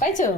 পাইছো?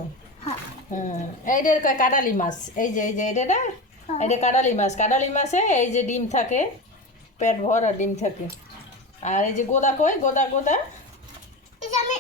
হ্যাঁ হ্যাঁ, এইটার কয় কাটালি মাছ। এই যে এটা এটা কাটালি মাছ। কাটালি মাছে এই যে ডিম থাকে, পেট ভরা ডিম থাকে। আর এই যে গোদা কই, গোদা গোদা এই যে আমি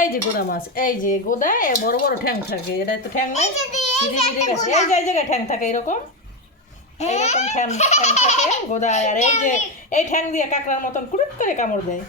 এই যে গোদা মাছ, এই যে গোদা বড় বড় ঠ্যাং থাকে। এটা তো ঠ্যাং নাই, এই যে সিধে একটা সিধে গেছে। গোদা। এই যে এই জায়গায় ঠ্যাং থাকে এরকম, এইরকম ঠ্যাং ঠ্যাং থাকে গোদা। আর এই যে এই ঠ্যাং দিয়ে কাঁকড়ার মতন কুড়ুপ করে কামড় দেয়।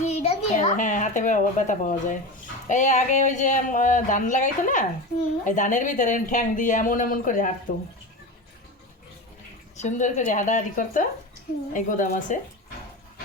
জিরা দিয়া হ্যাঁ হ্যাঁ, হাতে ব্যথা পাওয়া যায়। এই আগে ওই যে ধান লাগাইতো না, এই ধানের ভিতরে ঠ্যাং দিয়ে এমন এমন করে হাঁটতো, সুন্দর করে হাঁটাহাঁটি করতো এই গোদা মাছে।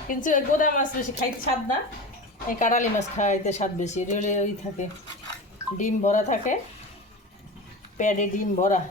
কিন্তু এই গোদা মাছ বেশি খাইতে স্বাদ না, এই কাটালি মাছ খাইতে স্বাদ বেশি। এটা হলে ওই থাকে, ডিম ভরা থাকে, প্যাডে ডিম ভরা।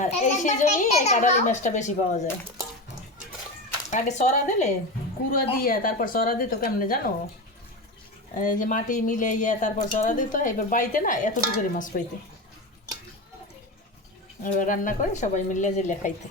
আর এই সিজনই এই কাটালি মাছটা বেশি পাওয়া যায়। আগে সরা দিলে কুড়া দিয়ে, তারপর সরা দিত কেমনে জানো? এই যে মাটি মিলে তারপর সরা দিত। এবার বাড়িতে না এতটুকু করে মাছ পাইতে, এবার রান্না করে সবাই মিলে জেলে খাইতে।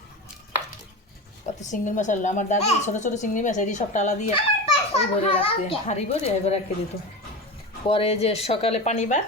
কত চিংড়ি মাছ আনলো আমার দাদি, ছোটো ছোটো চিংড়ি মাছ এরই সব টালা দিয়ে ওই ভরে রাখতে, হাঁড়ি ভরে এবার রাখতে দিত। পরে যে সকালে পানি ভাত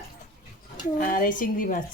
আর এই চিংড়ি মাছ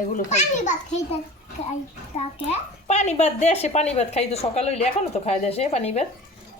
এগুলো খাইতো। পানি ভাত খাইতে খাইতাকে পানি ভাত দেশে পানি ভাত খাইতো সকাল হইলে, এখনও তো খাই দেশে পানি ভাত।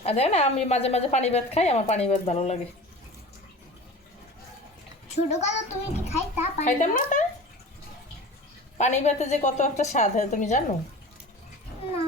আর দেখ না, আমি মাঝে মাঝে পানি ভাত খাই, আমার পানি ভাত ভালো লাগে। ছোটবেলা তুমি কি খাইতা পানি খাইতাম না ভাত? তা? পানি ভাতে যে কত একটা স্বাদ হয় তুমি জানো? না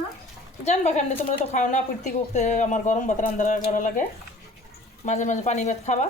জানবা কেন? তোমরা তো খাও না, প্রীতি করতে আমার গরম ভাত রান্না করা লাগে। মাঝে মাঝে পানি ভাত খাবা।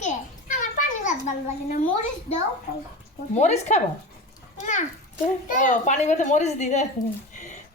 কে আমার পানি ভাত ভালো লাগে না, মরিচ দাও। মরিচ খাবা? না ও পানি ভাতে মরিচ দিতে?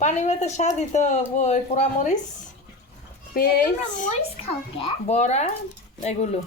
পানি ভাতের স্বাদই তো ওই পোড়া মরিচ, পেঁয়াজ, তোমরা মরিচ খাও কে? বড়া এগুলো।